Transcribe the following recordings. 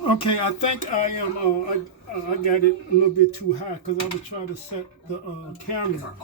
Okay, I think I am. I got it a little bit too high because I was trying to set the camera,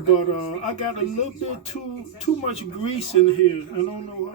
but I got a little bit too much grease in here. I don't know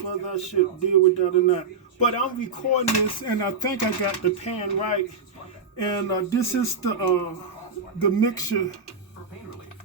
whether I should deal with that or not. But I'm recording this, and I think I got the pan right. And this is the mixture,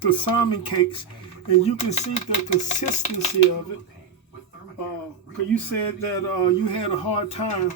the salmon cakes, and you can see the consistency of it. Because you said that you had a hard time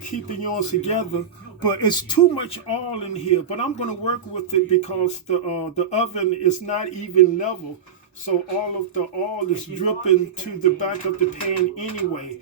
keeping yours together, but it's too much oil in here. But I'm going to work with it because the oven is not even level, so all of the oil is dripping to the back of the pan anyway.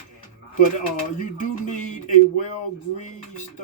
But you do need a well greased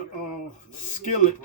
skillet.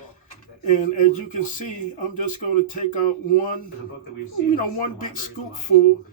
And as you can see, I'm just going to take out one big scoopful,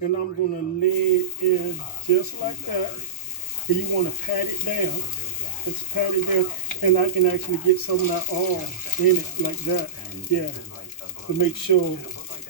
and I'm going to lay it in just like that. And you want to pat it down. Just pat it down, and I can actually get some of that oil in it like that. Yeah, to make sure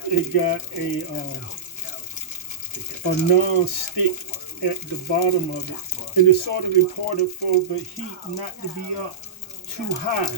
it got a non-stick at the bottom of it. And it's sort of important for the heat not to be up too high.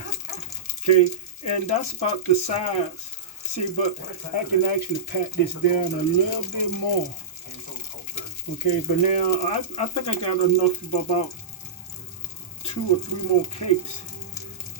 Okay, and that's about the size. See, but I can actually pat this down a little bit more. Okay, but now I think I got enough of about 2 or 3 more cakes.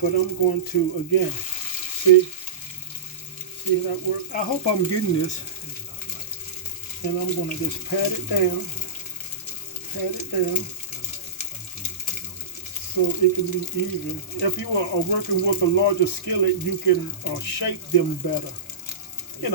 But I'm going to, again, see how that works? I hope I'm getting this. And I'm going to just pat it down, so it can be even. If you are working with a larger skillet, you can shape them better, in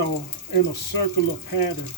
a circular pattern.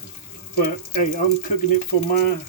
But hey, I'm cooking it for my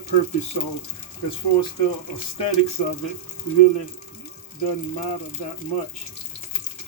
purpose. So as far as the aesthetics of it, really doesn't matter that much.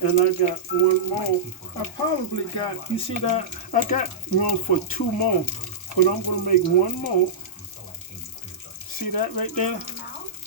And I got one more. I probably got, you see that? I got room for 2 more, but I'm gonna make one more. See that right there?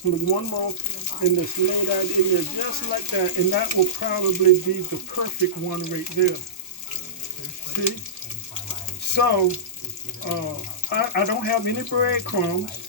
With one more, and just lay that in there just like that, and that will probably be the perfect one right there. See? So, I don't have any breadcrumbs.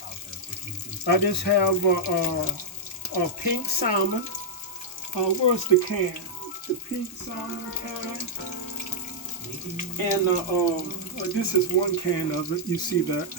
I just have a pink salmon. Where's the can? The pink salmon can. And this is one can of it. You see that?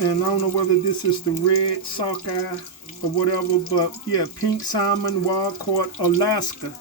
And I don't know whether this is the red sockeye or whatever, but yeah, pink salmon, wild caught, Alaska.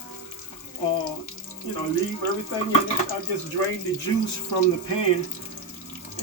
Leave everything in it. I just drain the juice from the pan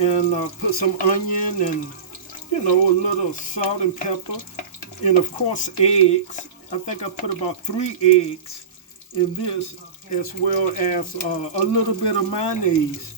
and put some onion and, a little salt and pepper. And of course, eggs. I think I put about 3 eggs in this, as well as a little bit of mayonnaise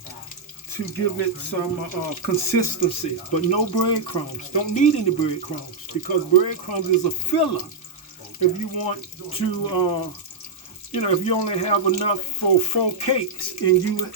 to give it some consistency, but no breadcrumbs. Don't need any breadcrumbs because breadcrumbs is a filler. If you want to, if you only have enough for 4 cakes and you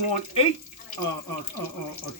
want 8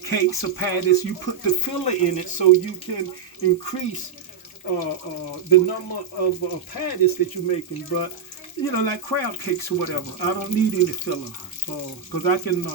cakes or patties, you put the filler in it so you can increase the number of patties that you're making. But like crab cakes or whatever, I don't need any filler because I can.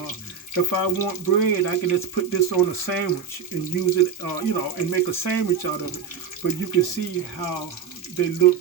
If I want bread, I can just put this on a sandwich and use it, and make a sandwich out of it. But you can see how they look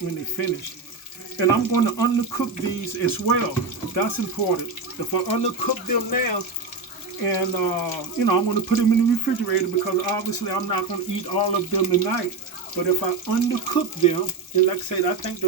when they finish. And I'm going to undercook these as well. That's important. If I undercook them now, and I'm going to put them in the refrigerator because obviously I'm not going to eat all of them tonight. But if I undercook them, and like I said, I think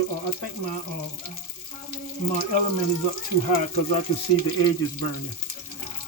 my element is up too high because I can see the edges burning.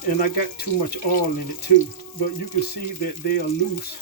And I got too much oil in it too. But you can see that they are loose.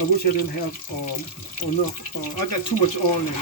I wish I didn't have enough. I got too much oil in it.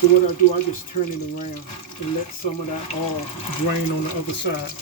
So what I do, I just turn it around and let some of that oil drain on the other side.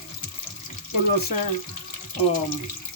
What was I saying?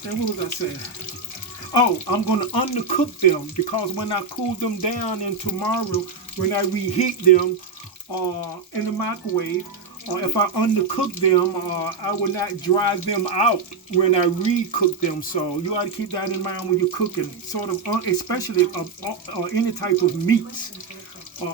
And what was I saying? Oh, I'm going to undercook them because when I cool them down and tomorrow, when I reheat them in the microwave, if I undercook them, I will not dry them out when I recook them. So you ought to keep that in mind when you're cooking, sort of, especially any type of meats.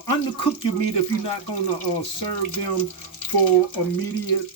Undercook your meat if you're not going to serve them for immediate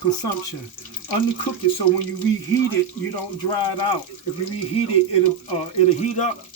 consumption. Undercook it so when you reheat it, you don't dry it out. If you reheat it, it'll heat up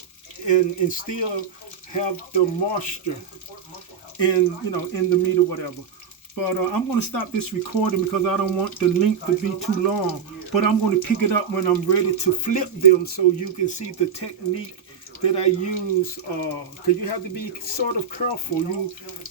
and still have the moisture in, in the meat or whatever. But I'm going to stop this recording because I don't want the link to be too long. But I'm going to pick it up when I'm ready to flip them so you can see the technique that I use. Because you have to be sort of careful.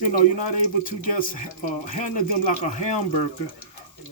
You're not able to just handle them like a hamburger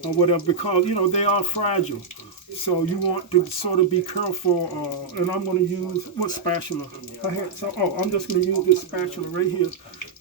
or whatever, because they are fragile. So you want to sort of be careful. And I'm going to use what spatula I had. I'm just going to use this spatula right here,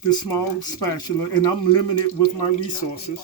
this small spatula, and I'm limited with my resources.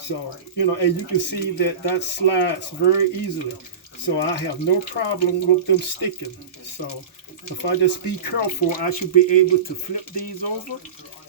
So and you can see that slides very easily. So I have no problem with them sticking. So if I just be careful, I should be able to flip these over.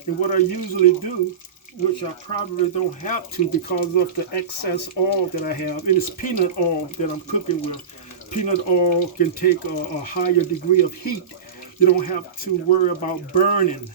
And what I usually do, which I probably don't have to because of the excess oil that I have, it is peanut oil that I'm cooking with. Peanut oil can take a higher degree of heat. You don't have to worry about burning.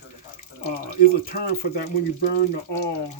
Is a term for that when you burn the oil.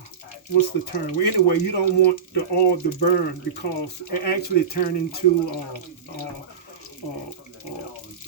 What's the term? Well, anyway, you don't want the oil to burn because it actually turns into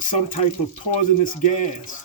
some type of poisonous gas.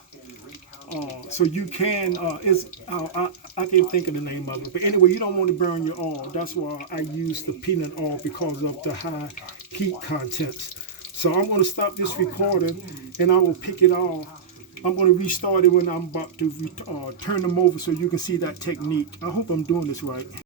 So you can, I can't think of the name of it. But anyway, you don't want to burn your oil. That's why I use the peanut oil, because of the high heat contents. So I'm going to stop this recording and I will pick it off. I'm going to restart it when I'm about to turn them over so you can see that technique. I hope I'm doing this right.